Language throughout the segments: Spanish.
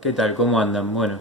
¿Qué tal? ¿Cómo andan? Bueno,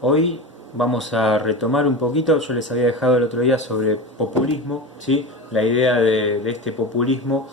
hoy vamos a retomar un poquito, yo les había dejado el otro día sobre populismo, ¿sí? La idea de este populismo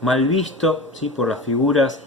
mal visto, ¿sí? Por las figuras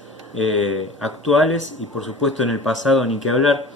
actuales y por supuesto en el pasado ni que hablar.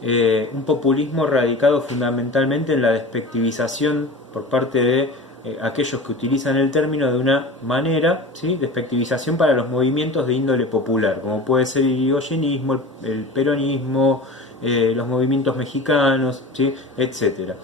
Un populismo radicado fundamentalmente en la despectivización por parte de aquellos que utilizan el término de una manera, ¿sí? Despectivización para los movimientos de índole popular, como puede ser el irigoyenismo, el peronismo, los movimientos mexicanos, ¿sí? Etcétera.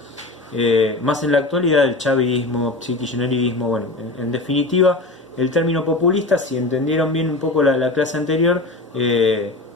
Más en la actualidad el chavismo, ¿sí? Kirchnerismo, bueno, en definitiva el término populista, si entendieron bien un poco la clase anterior,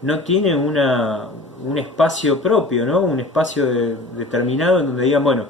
no tiene un espacio propio, ¿no? Un espacio determinado en donde digan, bueno,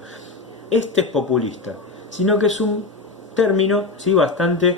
este es populista, sino que es un término, ¿sí? Bastante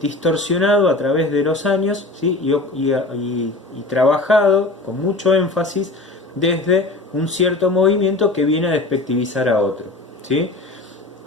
distorsionado a través de los años, ¿sí? Y trabajado con mucho énfasis desde un cierto movimiento que viene a despectivizar a otro, ¿sí?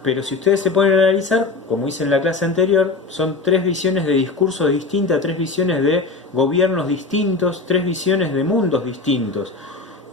Pero si ustedes se ponen a analizar, como hice en la clase anterior, son tres visiones de discursos distintas, tres visiones de gobiernos distintos, tres visiones de mundos distintos.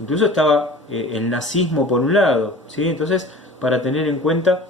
Incluso estaba el nazismo por un lado, ¿sí? Entonces, para tener en cuenta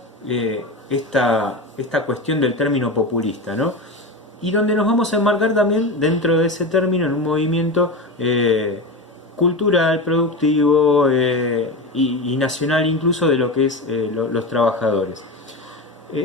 esta cuestión del término populista, ¿no? Y donde nos vamos a enmarcar también dentro de ese término en un movimiento cultural, productivo y nacional incluso de lo que es los trabajadores.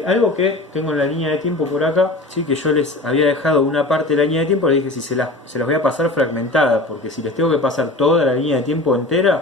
Algo que tengo en la línea de tiempo por acá, ¿sí? Que yo les había dejado una parte de la línea de tiempo, les dije si se las voy a pasar fragmentada, porque si les tengo que pasar toda la línea de tiempo entera,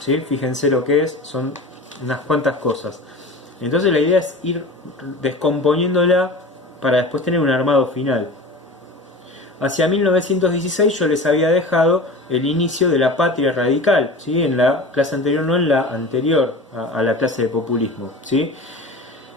¿sí? Fíjense lo que es, son unas cuantas cosas. Entonces la idea es ir descomponiéndola para después tener un armado final. Hacia 1916 yo les había dejado el inicio de la patria radical, ¿sí? En la clase anterior, no en la anterior a la clase de populismo, ¿sí?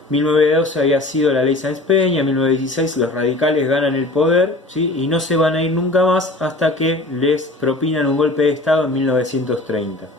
1912 había sido la ley Sáenz Peña, 1916 los radicales ganan el poder, ¿sí? Y no se van a ir nunca más hasta que les propinan un golpe de Estado en 1930.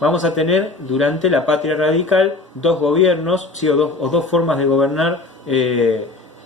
Vamos a tener durante la patria radical dos gobiernos, ¿sí? o dos formas de gobernar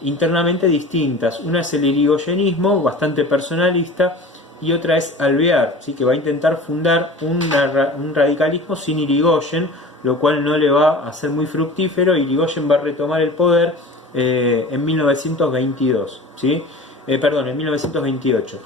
internamente distintas. Una es el irigoyenismo, bastante personalista, y otra es Alvear, ¿sí? Que va a intentar fundar un radicalismo sin Irigoyen, lo cual no le va a ser muy fructífero. Irigoyen va a retomar el poder en 1922, ¿sí? En 1928.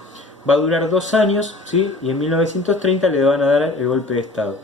Va a durar 2 años, ¿sí? Y en 1930 le van a dar el golpe de Estado.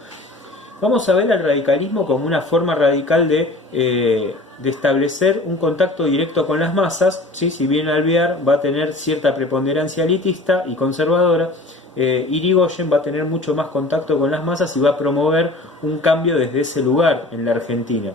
Vamos a ver al radicalismo como una forma radical de establecer un contacto directo con las masas, ¿sí? Si bien Alvear va a tener cierta preponderancia elitista y conservadora, Irigoyen va a tener mucho más contacto con las masas y va a promover un cambio desde ese lugar en la Argentina.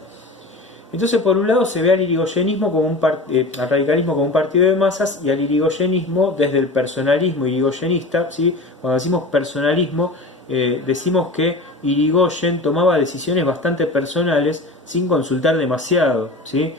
Entonces, por un lado se ve al irigoyenismo como al radicalismo como un partido de masas, y al irigoyenismo desde el personalismo irigoyenista, ¿sí? Cuando decimos personalismo, decimos que Irigoyen tomaba decisiones bastante personales sin consultar demasiado, ¿sí?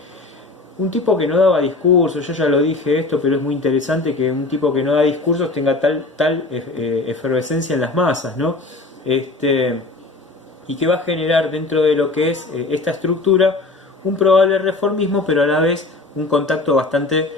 Un tipo que no daba discursos, yo ya lo dije esto, pero es muy interesante que un tipo que no da discursos tenga tal efervescencia en las masas, ¿no? Y que va a generar dentro de lo que es esta estructura un probable reformismo, pero a la vez un contacto bastante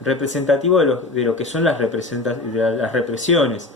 representativo de lo que son las represiones.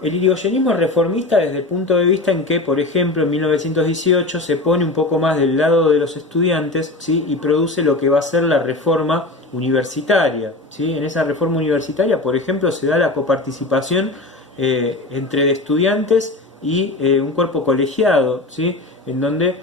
El irigoyenismo es reformista desde el punto de vista en que, por ejemplo, en 1918 se pone un poco más del lado de los estudiantes, ¿sí? Y produce lo que va a ser la reforma universitaria, ¿sí? En esa reforma universitaria, por ejemplo, se da la coparticipación entre estudiantes y un cuerpo colegiado, ¿sí? En donde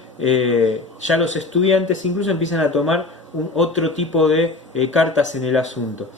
ya los estudiantes incluso empiezan a tomar otro tipo de cartas en el asunto.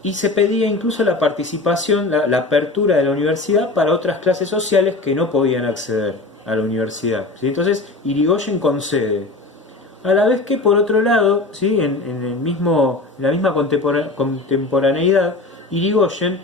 Y se pedía incluso la participación, la apertura de la universidad para otras clases sociales que no podían acceder a la universidad, ¿sí? Entonces Irigoyen concede. A la vez que por otro lado, ¿sí? La misma contemporaneidad, Irigoyen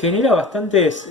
genera bastantes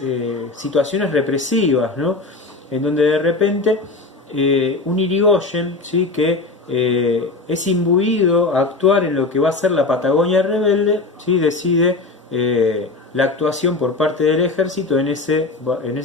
situaciones represivas, ¿no? En donde de repente un Irigoyen, ¿sí? Que es imbuido a actuar en lo que va a ser la Patagonia rebelde, ¿sí? Decide la actuación por parte del ejército en ese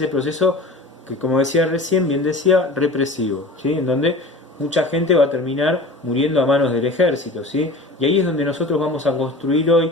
proceso que, como decía recién, bien decía, represivo, ¿sí? En donde mucha gente va a terminar muriendo a manos del ejército, ¿sí? Y ahí es donde nosotros vamos a construir hoy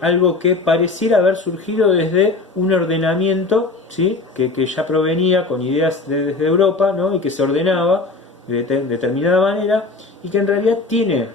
algo que pareciera haber surgido desde un ordenamiento, ¿sí? que ya provenía con ideas desde Europa, ¿no? Y que se ordenaba de determinada manera y que en realidad tiene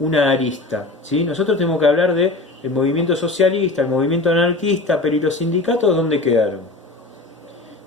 una arista, ¿sí? Nosotros tenemos que hablar de el movimiento socialista, el movimiento anarquista, pero ¿y los sindicatos dónde quedaron?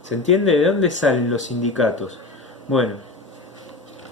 ¿Se entiende de dónde salen los sindicatos? Bueno,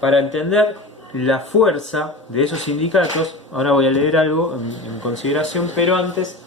para entender la fuerza de esos sindicatos, ahora voy a leer algo en consideración, pero antes,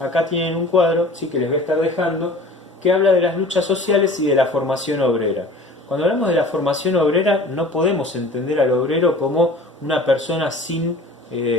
acá tienen un cuadro, sí, que les voy a estar dejando, que habla de las luchas sociales y de la formación obrera. Cuando hablamos de la formación obrera, no podemos entender al obrero como una persona sin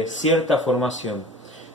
cierta formación.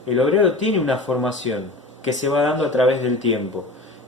El obrero tiene una formación que se va dando a través del tiempo,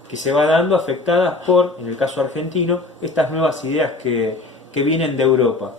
que se va dando afectadas por, en el caso argentino, estas nuevas ideas que vienen de Europa,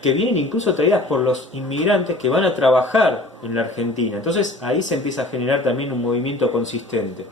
que vienen incluso traídas por los inmigrantes que van a trabajar en la Argentina. Entonces ahí se empieza a generar también un movimiento consistente.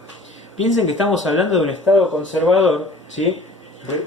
Piensen que estamos hablando de un Estado conservador, ¿sí?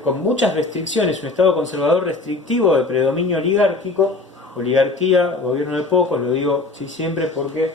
Con muchas restricciones, un Estado conservador restrictivo de predominio oligárquico, oligarquía, gobierno de pocos, lo digo sí siempre porque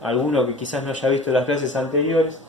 alguno que quizás no haya visto las clases anteriores,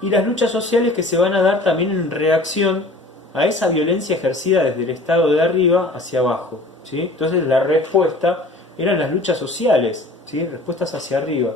y las luchas sociales que se van a dar también en reacción a esa violencia ejercida desde el Estado de arriba hacia abajo, ¿sí? Entonces la respuesta eran las luchas sociales, ¿sí? Respuestas hacia arriba.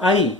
Ahí,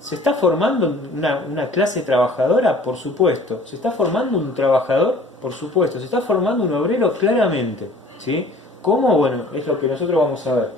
¿se está formando una clase trabajadora? Por supuesto. ¿Se está formando un trabajador? Por supuesto. ¿Se está formando un obrero? Claramente, ¿sí? ¿Cómo? Bueno, es lo que nosotros vamos a ver.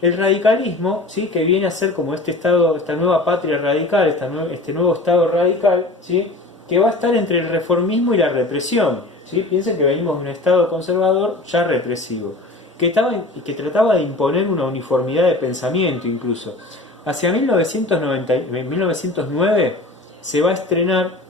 El radicalismo, ¿sí? Que viene a ser como este Estado, esta nueva patria radical, este nuevo Estado radical, ¿sí? Que va a estar entre el reformismo y la represión, ¿sí? Piensen que venimos de un Estado conservador ya represivo, que trataba de imponer una uniformidad de pensamiento incluso. Hacia 1909 se va a estrenar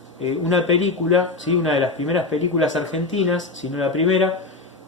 una película, ¿sí? Una de las primeras películas argentinas, si no la primera,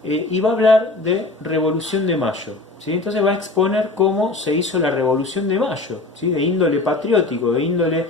y va a hablar de Revolución de Mayo, ¿sí? Entonces va a exponer cómo se hizo la Revolución de Mayo, ¿sí? De índole patriótico, de índole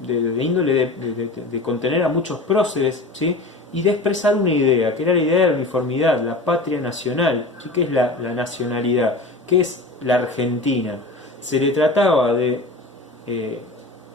de contener a muchos próceres, ¿sí? Y de expresar una idea, que era la idea de la uniformidad, la patria nacional, ¿sí? ¿Qué es la nacionalidad? ¿Qué es la Argentina? Se le trataba de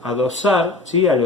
adosar, ¿sí? a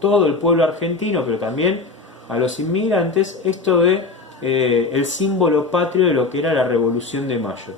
todo el pueblo argentino, pero también a los inmigrantes, esto de el símbolo patrio de lo que era la Revolución de Mayo.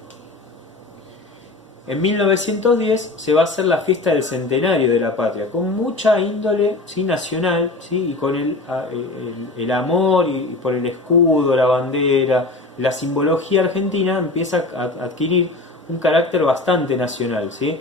En 1910 se va a hacer la fiesta del centenario de la patria, con mucha índole, ¿sí? Nacional, ¿sí? Y con el amor y por el escudo, la bandera, la simbología argentina empieza a adquirir un carácter bastante nacional, ¿sí?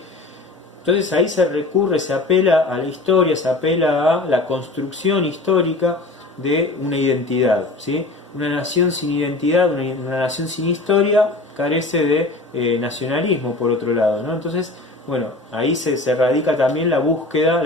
Entonces ahí se recurre, se apela a la historia, se apela a la construcción histórica de una identidad, ¿sí? Una nación sin identidad, una nación sin historia, carece de nacionalismo, por otro lado, ¿no? Entonces, bueno, ahí se radica también la búsqueda,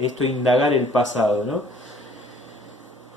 esto de indagar el pasado, ¿no?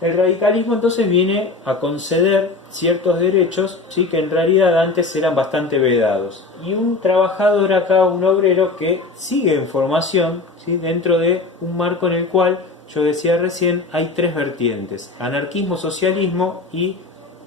El radicalismo entonces viene a conceder ciertos derechos, ¿sí? Que en realidad antes eran bastante vedados. Y un trabajador acá, un obrero que sigue en formación, ¿sí? Dentro de un marco en el cual, yo decía recién, hay tres vertientes: anarquismo, socialismo y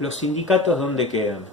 los sindicatos, ¿dónde quedan?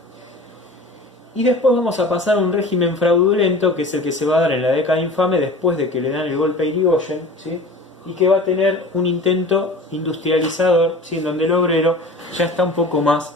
Y después vamos a pasar a un régimen fraudulento, que es el que se va a dar en la década infame después de que le dan el golpe a Irigoyen, ¿sí? Y que va a tener un intento industrializador, ¿sí? En donde el obrero ya está un poco más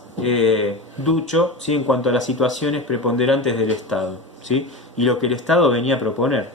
ducho, ¿sí? En cuanto a las situaciones preponderantes del Estado, ¿sí? Y lo que el Estado venía a proponer.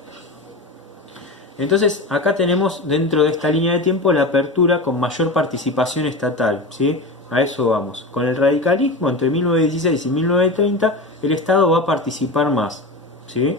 Entonces acá tenemos dentro de esta línea de tiempo la apertura con mayor participación estatal, ¿sí? A eso vamos. Con el radicalismo entre 1916 y 1930 el Estado va a participar más, ¿sí?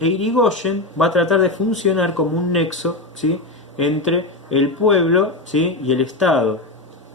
E Irigoyen va a tratar de funcionar como un nexo, ¿sí? Entre el pueblo, ¿sí? Y el Estado,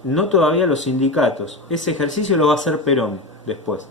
no todavía los sindicatos. Ese ejercicio lo va a hacer Perón después.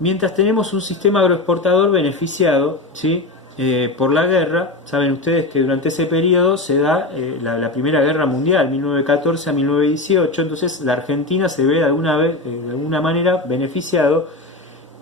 Mientras tenemos un sistema agroexportador beneficiado, ¿sí? Por la guerra. Saben ustedes que durante ese periodo se da la Primera Guerra Mundial, 1914 a 1918, entonces la Argentina se ve de alguna manera beneficiado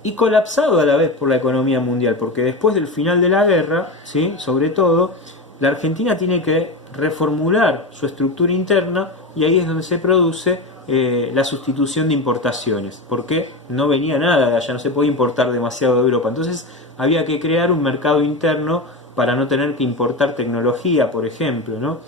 y colapsado a la vez por la economía mundial, porque después del final de la guerra, ¿sí? Sobre todo, la Argentina tiene que reformular su estructura interna y ahí es donde se produce la sustitución de importaciones, porque no venía nada de allá, no se podía importar demasiado de Europa. Entonces había que crear un mercado interno para no tener que importar tecnología, por ejemplo, ¿no?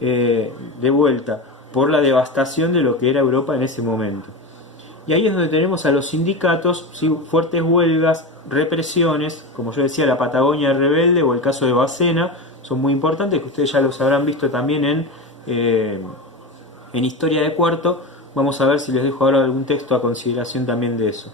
De vuelta, por la devastación de lo que era Europa en ese momento. Y ahí es donde tenemos a los sindicatos, ¿sí? Fuertes huelgas, represiones, como yo decía, la Patagonia Rebelde o el caso de Bacena, son muy importantes, que ustedes ya los habrán visto también en Historia de Cuarto. Vamos a ver si les dejo ahora algún texto a consideración también de eso.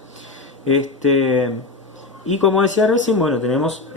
Y como decía recién, bueno, tenemos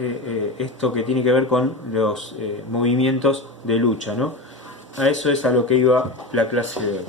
esto que tiene que ver con los movimientos de lucha, ¿no? A eso es a lo que iba la clase de hoy.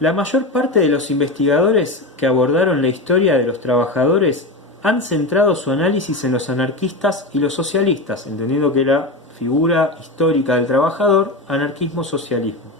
La mayor parte de los investigadores que abordaron la historia de los trabajadores han centrado su análisis en los anarquistas y los socialistas, entendiendo que la figura histórica del trabajador, anarquismo-socialismo,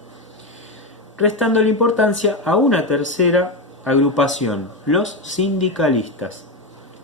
restando la importancia a una tercera agrupación, los sindicalistas.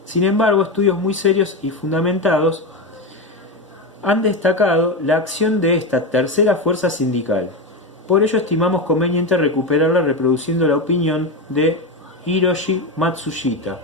Sin embargo, estudios muy serios y fundamentados han destacado la acción de esta tercera fuerza sindical. Por ello estimamos conveniente recuperarla reproduciendo la opinión de Hiroshi Matsushita.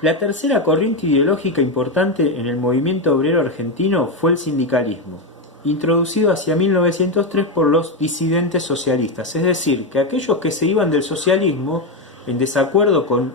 La tercera corriente ideológica importante en el movimiento obrero argentino fue el sindicalismo, introducido hacia 1903 por los disidentes socialistas, es decir, que aquellos que se iban del socialismo en desacuerdo con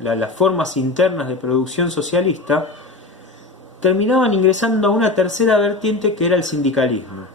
las formas internas de producción socialista, terminaban ingresando a una tercera vertiente que era el sindicalismo.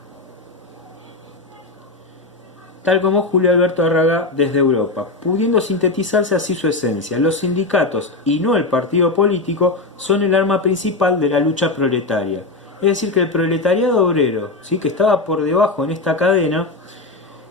Tal como Julio Alberto Arraga desde Europa, pudiendo sintetizarse así su esencia. Los sindicatos, y no el partido político, son el arma principal de la lucha proletaria. Es decir, que el proletariado obrero, ¿sí?, que estaba por debajo en esta cadena,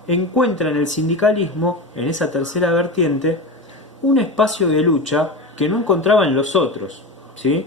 encuentra en el sindicalismo, en esa tercera vertiente, un espacio de lucha que no encontraba en los otros, ¿sí?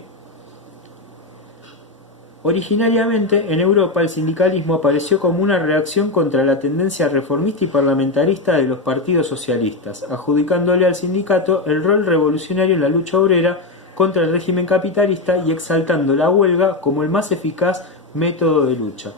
Originariamente, en Europa, el sindicalismo apareció como una reacción contra la tendencia reformista y parlamentarista de los partidos socialistas, adjudicándole al sindicato el rol revolucionario en la lucha obrera contra el régimen capitalista y exaltando la huelga como el más eficaz método de lucha.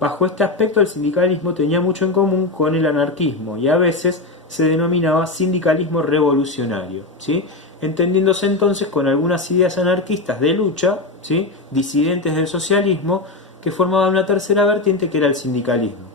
Bajo este aspecto, el sindicalismo tenía mucho en común con el anarquismo y a veces se denominaba sindicalismo revolucionario, ¿sí?, entendiéndose entonces con algunas ideas anarquistas de lucha, ¿sí?, disidentes del socialismo, que formaban una tercera vertiente que era el sindicalismo.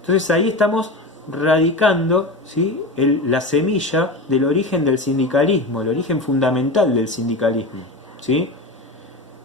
Entonces ahí estamos radicando, ¿sí?, la semilla del origen del sindicalismo, el origen fundamental del sindicalismo, ¿sí?,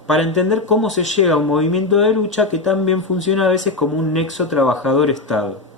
para entender cómo se llega a un movimiento de lucha que también funciona a veces como un nexo trabajador-Estado.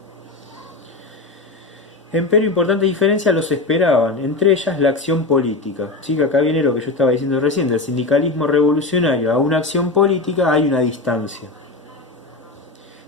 Pero importantes diferencias los esperaban, entre ellas la acción política. Sí, que acá viene lo que yo estaba diciendo recién, del sindicalismo revolucionario a una acción política hay una distancia.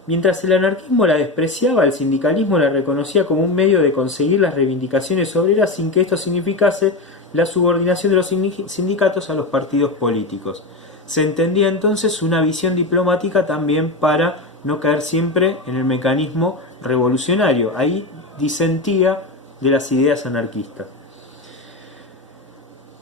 Mientras el anarquismo la despreciaba, el sindicalismo la reconocía como un medio de conseguir las reivindicaciones obreras sin que esto significase la subordinación de los sindicatos a los partidos políticos. Se entendía entonces una visión diplomática también para no caer siempre en el mecanismo revolucionario. Ahí disentía de las ideas anarquistas.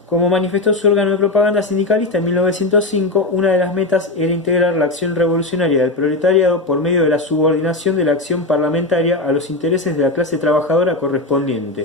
Como manifestó su órgano de propaganda sindicalista en 1905, una de las metas era integrar la acción revolucionaria del proletariado por medio de la subordinación de la acción parlamentaria a los intereses de la clase trabajadora correspondiendo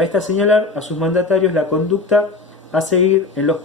a esta señalar a sus mandatarios la conducta a seguir en los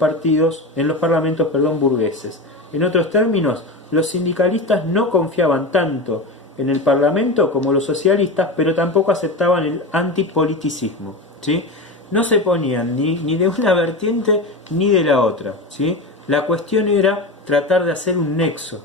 parlamentos burgueses. En otros términos, los sindicalistas no confiaban tanto en el Parlamento como los socialistas, pero tampoco aceptaban el antipoliticismo, ¿sí? No se ponían ni de una vertiente ni de la otra, ¿sí? La cuestión era tratar de hacer un nexo,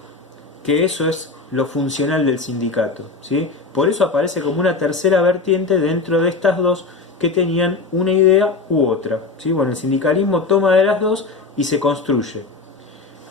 que eso es lo funcional del sindicato, ¿sí? Por eso aparece como una tercera vertiente dentro de estas dos que tenían una idea u otra, ¿sí? Bueno, el sindicalismo toma de las dos y se construye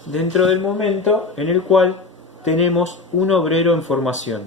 dentro del momento en el cual tenemos un obrero en formación,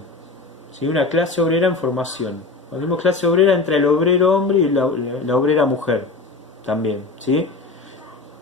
¿sí?, una clase obrera en formación. Cuando tenemos clase obrera entre el obrero hombre y la obrera mujer también, ¿sí?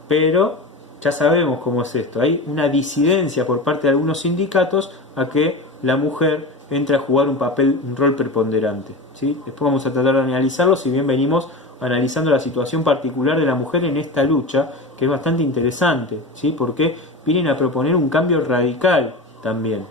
Pero ya sabemos cómo es esto. Hay una disidencia por parte de algunos sindicatos a que la mujer entre a jugar un rol preponderante, ¿sí? Después vamos a tratar de analizarlo, si bien venimos analizando la situación particular de la mujer en esta lucha, que es bastante interesante, ¿sí?, porque vienen a proponer un cambio radical también.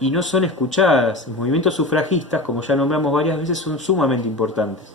y no son escuchadas. Los movimientos sufragistas, como ya nombramos varias veces, son sumamente importantes.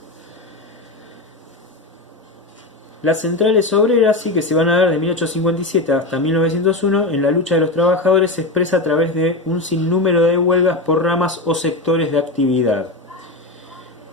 Las centrales obreras, sí, que se van a dar de 1857 hasta 1901, en la lucha de los trabajadores se expresa a través de un sinnúmero de huelgas por ramas o sectores de actividad,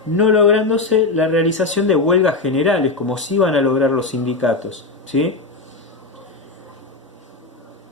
no lográndose la realización de huelgas generales, como sí van a lograr los sindicatos, ¿sí?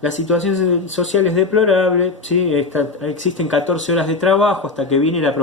La situación social es deplorable, ¿sí? Existen 14 horas de trabajo hasta que viene la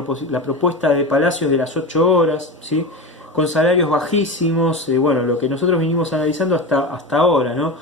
propuesta de Palacios de las 8 horas, ¿sí? Con salarios bajísimos, bueno, lo que nosotros vinimos analizando hasta ahora, ¿no?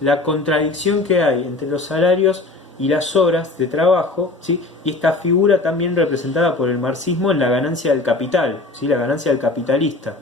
La contradicción que hay entre los salarios y las horas de trabajo, ¿sí? Y esta figura también representada por el marxismo en la ganancia del capital, ¿sí? La ganancia del capitalista,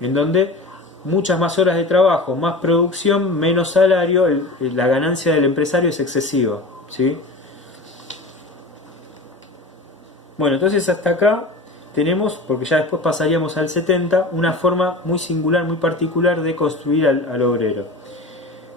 en donde muchas más horas de trabajo, más producción, menos salario, la ganancia del empresario es excesiva, ¿sí? Bueno, entonces hasta acá tenemos, porque ya después pasaríamos al 70, una forma muy singular, muy particular de construir al obrero.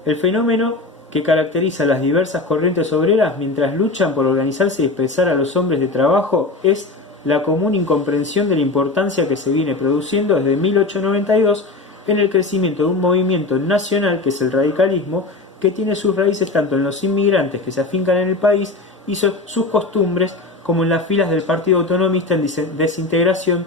El fenómeno que caracteriza a las diversas corrientes obreras mientras luchan por organizarse y expresar a los hombres de trabajo es la común incomprensión de la importancia que se viene produciendo desde 1892 en el crecimiento de un movimiento nacional que es el radicalismo, que tiene sus raíces tanto en los inmigrantes que se afincan en el país y sus costumbres, como en las filas del Partido Autonomista en desintegración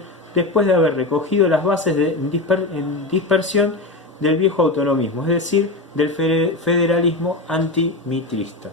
después de haber recogido las bases en dispersión del viejo autonomismo, es decir, del federalismo antimitrista.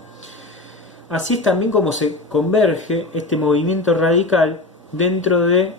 Así es también como se converge este movimiento radical dentro de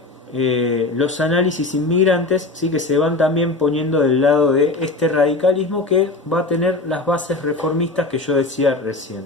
los análisis inmigrantes, ¿sí? Que se van también poniendo del lado de este radicalismo que va a tener las bases reformistas que yo decía recién.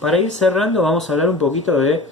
Para ir cerrando vamos a hablar un poquito de...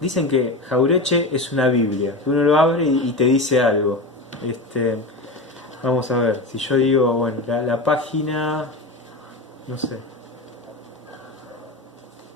dicen que Jauretche es una Biblia, que uno lo abre y te dice algo. Vamos a ver, si yo digo, bueno, la página, no sé,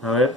a ver,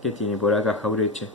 ¿qué tiene por acá Jauretche?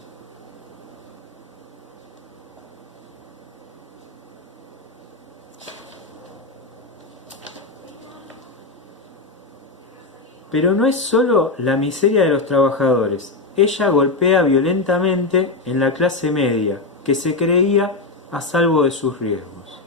Pero no es solo la miseria de los trabajadores. Ella golpea violentamente en la clase media, que se creía a salvo de sus riesgos.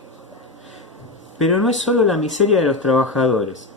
Pero no es solo la miseria de los trabajadores.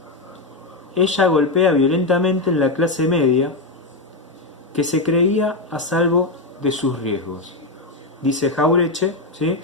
Ella golpea violentamente en la clase media, que se creía a salvo de sus riesgos. Dice Jauretche, ¿sí?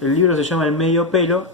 El libro se llama El medio pelo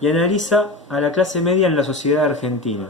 y analiza a la clase media en la sociedad argentina.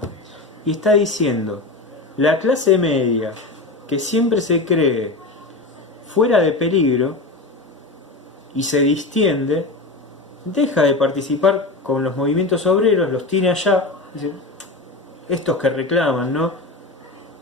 Y está diciendo, la clase media, que siempre se cree fuera de peligro y se distiende, deja de participar con los movimientos obreros, los tiene allá, dice, estos que reclaman, ¿no?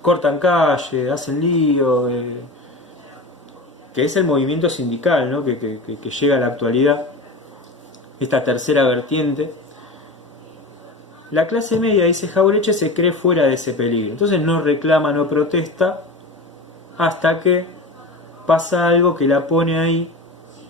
Cortan calle, hacen lío, que es el movimiento sindical, ¿no? que llega a la actualidad, esta tercera vertiente. La clase media, dice Jauretche, se cree fuera de ese peligro. Entonces no reclama, no protesta, hasta que pasa algo que la pone ahí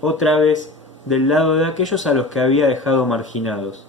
otra vez del lado de aquellos a los que había dejado marginados.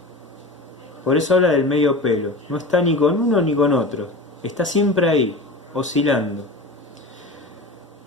Por eso habla del medio pelo. No está ni con uno ni con otro. Está siempre ahí, oscilando.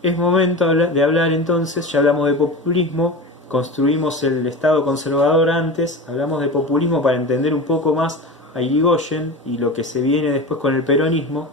Es momento de hablar entonces, ya hablamos de populismo, construimos el Estado conservador antes, hablamos de populismo para entender un poco más a Irigoyen y lo que se viene después con el peronismo,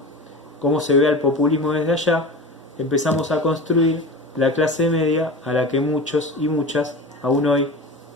cómo se ve al populismo desde allá. Empezamos a construir la clase media a la que muchos y muchas aún hoy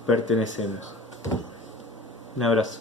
pertenecemos. Un abrazo.